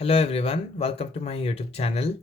Hello everyone, welcome to my YouTube channel.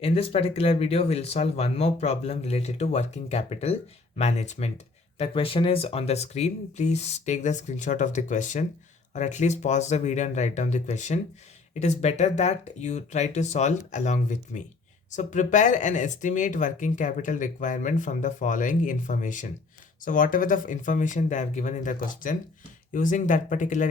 In this particular video, we'll solve one more problem related to working capital management. The question is on the screen. Please take the screenshot of the question or at least pause the video and write down the question. It is better that you try to solve along with me. So prepare and estimate working capital requirement from the following information. So whatever the information they have given in the question, using that particular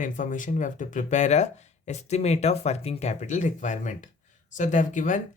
information, we have to prepare a estimate of working capital requirement. So they have given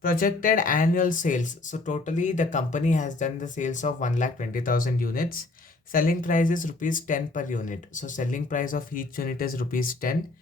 projected annual sales. So totally the company has done the sales of 1,20,000 units. Selling price is rupees 10 per unit. So selling price of each unit is rupees 10.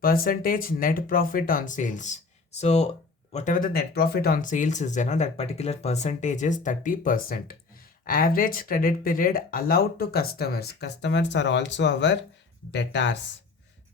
Percentage net profit on sales. So whatever the net profit on sales is, that particular percentage is 30%. Average credit period allowed to customers. Customers are also our debtors.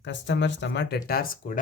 Customers ನಮ್ಮ debtors ಕೂಡ.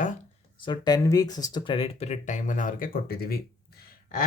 So 10 weeks ಅಷ್ಟು credit period ಟೈಮನ್ನು ಅವ್ರಿಗೆ ಕೊಟ್ಟಿದ್ದೀವಿ.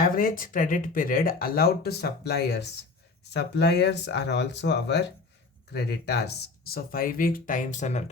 Average credit period allowed to suppliers are also our creditors. So 5 weeks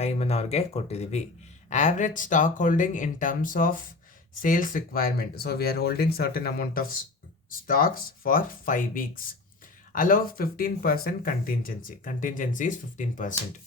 ಟೈಮನ್ನು ಅವ್ರಿಗೆ ಕೊಟ್ಟಿದ್ದೀವಿ. Average stock holding in terms of sales requirement. So we are holding certain amount of stocks for 5 weeks. Allow 15% contingency. Contingency is 15%.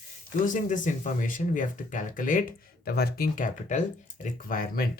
Using this information, we have to calculate the working capital requirement.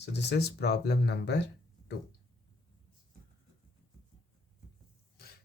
So this is problem number 2.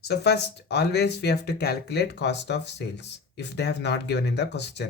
So first, always we have to calculate cost of sales if they have not given in the question.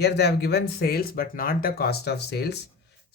Here they have given sales but not the cost of sales.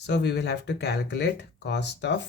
So we will have to calculate cost of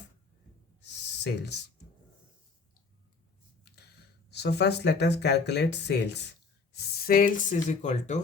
sales. So first let us calculate sales. Sales is equal to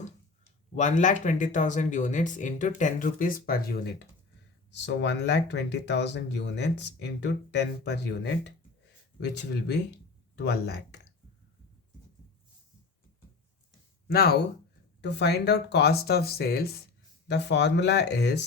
1,20,000 units into 10 rupees per unit. So 1,20,000 units into 10 per unit, which will be 12 lakh. Now to find out cost of sales, the formula is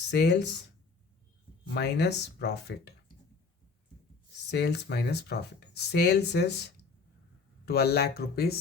sales minus profit. Sales minus profit. Sales is 12 lakh rupees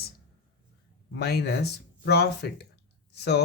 minus profit. So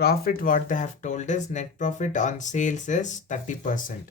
profit, what they have told is net profit on sales is 30%.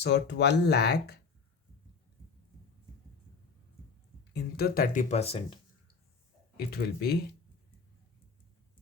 So 12 lakh into 30%. It will be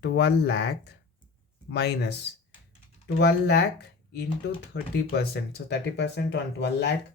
12 lakh minus 12 lakh into 30%. So 30% on 12 lakh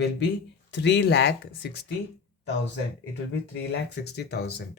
will be 3,60,000. It will be 3,60,000.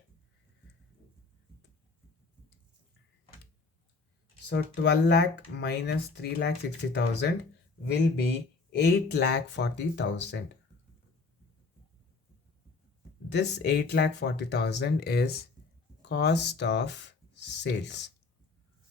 So 12 lakh minus 3,60,000 will be 8,40,000. This 8,40,000 is cost of sales.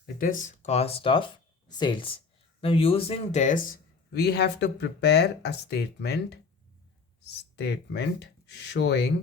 It is cost of sales. Now using this, we have to prepare a statement showing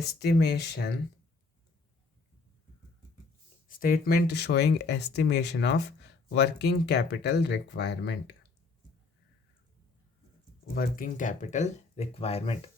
estimation of working capital requirement.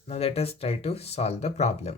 Now let us try to solve the problem.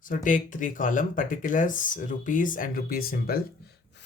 So take 3 column, particulars, rupees and rupees symbol.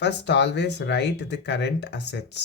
First always write the current assets.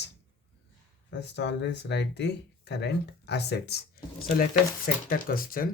So let us check the question.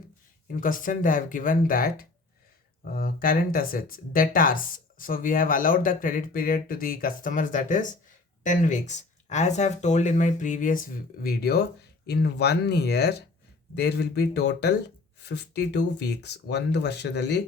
In question they have given that current assets, debtors. So we have allowed the credit period to the customers, that is 10 weeks. As I have told in my previous video, in 1 year there will be total 52 weeks. ಒಂದು ವರ್ಷದಲ್ಲಿ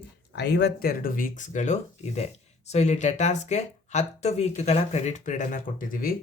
52 ವೀಕ್ಸ್ಗಳು ಇದೆ. So ಇಲ್ಲಿ ಡೆಟಾರ್ಸ್ಗೆ 10 ವೀಕ್ಗಳ credit ಪೀರಿಯಡನ್ನು ಕೊಟ್ಟಿದ್ದೀವಿ.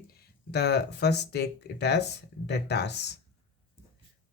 The first take it as debtors.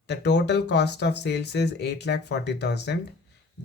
The total cost of sales is 8,40,000.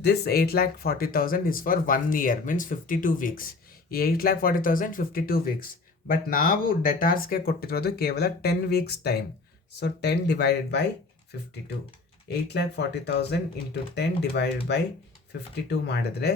This 8,40,000 is for 1 year, means 52 weeks. ಈ 8,40,000 52 weeks. But ನಾವು ಡೆಟಾರ್ಸ್ಗೆ ಕೊಟ್ಟಿರೋದು ಕೇವಲ 10 weeks time. So 10 divided by 52. 8,40,000 into 10 divided by 52 ಮಾಡಿದ್ರೆ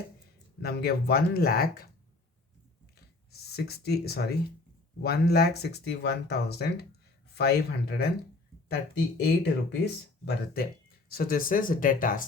ನಮಗೆ 1,61,538 rupees ಬರುತ್ತೆ. So this is debtors.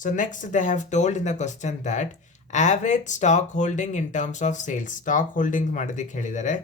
So next they have told in the question that average stock holding in terms of sales, stock holding ಮಾಡೋದಕ್ಕೆ ಹೇಳಿದ್ದಾರೆ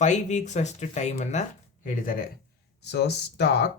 5 weeks ಅಷ್ಟು ಟೈಮನ್ನು ಹೇಳಿದ್ದಾರೆ. So stock,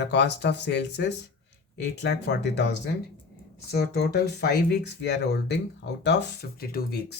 the cost of sales is 8,40,000. So total 5 weeks we are holding out of 52 weeks.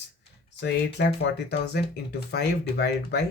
So 8,40,000 into 5 divided by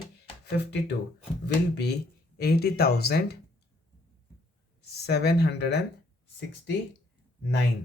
52 will be 80,769.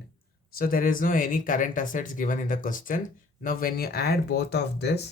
So there is no any current assets given in the question. Now when you add both of this,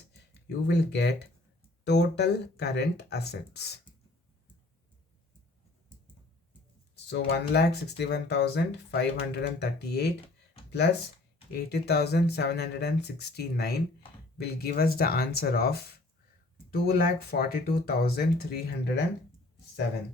you will get total current assets. So 1,61,538 plus 80,769 will give us the answer of 2,42,307.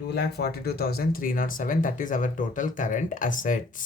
2,42,307, that is our total current assets.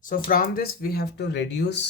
So from this we have to reduce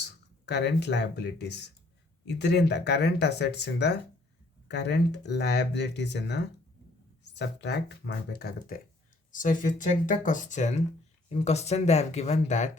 current liabilities. ಇದರಿಂದ current assets ಇಂದ current liabilities ಅನ್ನು subtract ಮಾಡಬೇಕಾಗುತ್ತೆ. So if you check the question, in question they have given that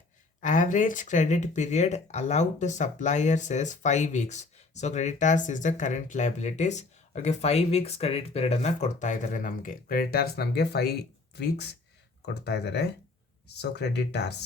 average credit period allowed to suppliers is 5 weeks. So creditors is the current liabilities. Okay, 5 weeks credit period ಅನ್ನು ಕೊಡ್ತಾ ಇದ್ದಾರೆ ನಮಗೆ. Creditors ನಮಗೆ 5 weeks ಕೊಡ್ತಾ ಇದ್ದಾರೆ. So creditors.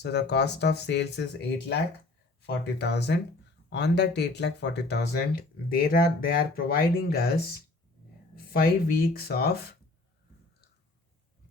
So the cost of sales is 8,40,000. On that 8,40,000, they are providing us 5 weeks of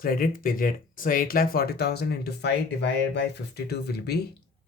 credit period. So 8,40,000 into 5 divided by 52 will be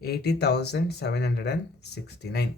80,769.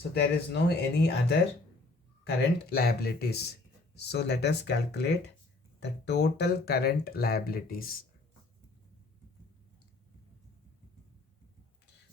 So there is no any other current liabilities. So let us calculate the total current liabilities.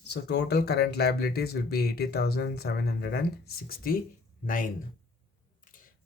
So total current liabilities will be 80,769.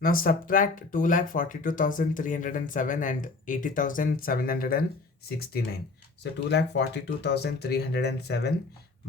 Now subtract 2,42,307 and 80,769. So 2,42,307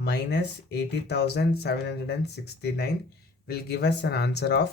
minus 80,769 will give us an answer of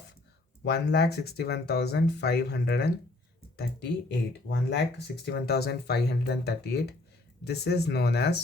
1,61,538. 1,61,538. This is known as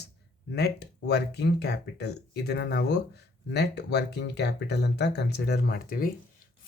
net working capital. ಇದನ್ನು ನಾವು net working capital ಅಂತ consider ಮಾಡ್ತೀವಿ.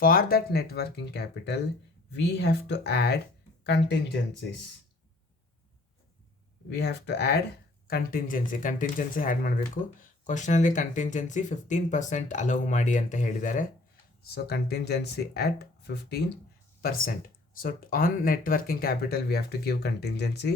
For that net working capital, we have to add contingencies. We have to add contingency. Contingency add ಮಾಡಬೇಕು. Question ಅಲ್ಲಿ contingency 15% allow ಮಾಡಿ ಅಂತ ಹೇಳಿದ್ದಾರೆ. So contingency at 15%. So on net working capital we have to give contingency.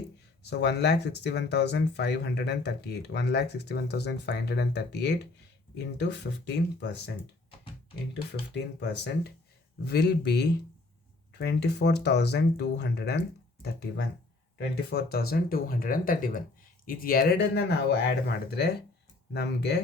So 1,61,538. 1,61,538 into 15%. Into 15% will be 24,231. 24,231. ಇದು ಎರಡನ್ನ ನಾವು add ಮಾಡಿದ್ರೆ ನಮಗೆ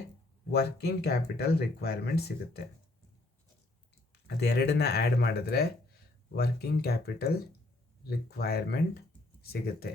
ವರ್ಕಿಂಗ್ ಕ್ಯಾಪಿಟಲ್ ರಿಕ್ವೈರ್ಮೆಂಟ್ ಸಿಗುತ್ತೆ. ಅದು ಎರಡನ್ನ ಆ್ಯಡ್ ಮಾಡಿದ್ರೆ ವರ್ಕಿಂಗ್ ಕ್ಯಾಪಿಟಲ್ ರಿಕ್ವೈರ್ಮೆಂಟ್ ಸಿಗುತ್ತೆ.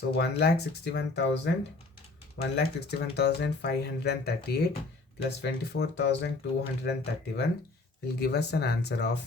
So 1,61,538 plus 24,231 will give us an answer of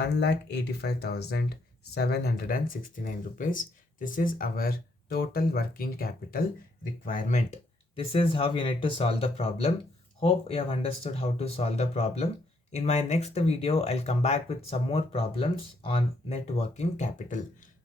1,85,769 rupees. This is our total working capital requirement. This is how you need to solve the problem. Hope you have understood how to solve the problem. In my next video, I'll come back with some more problems on net working capital.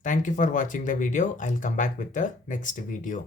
Thank you for watching the video. I'll come back with the next video.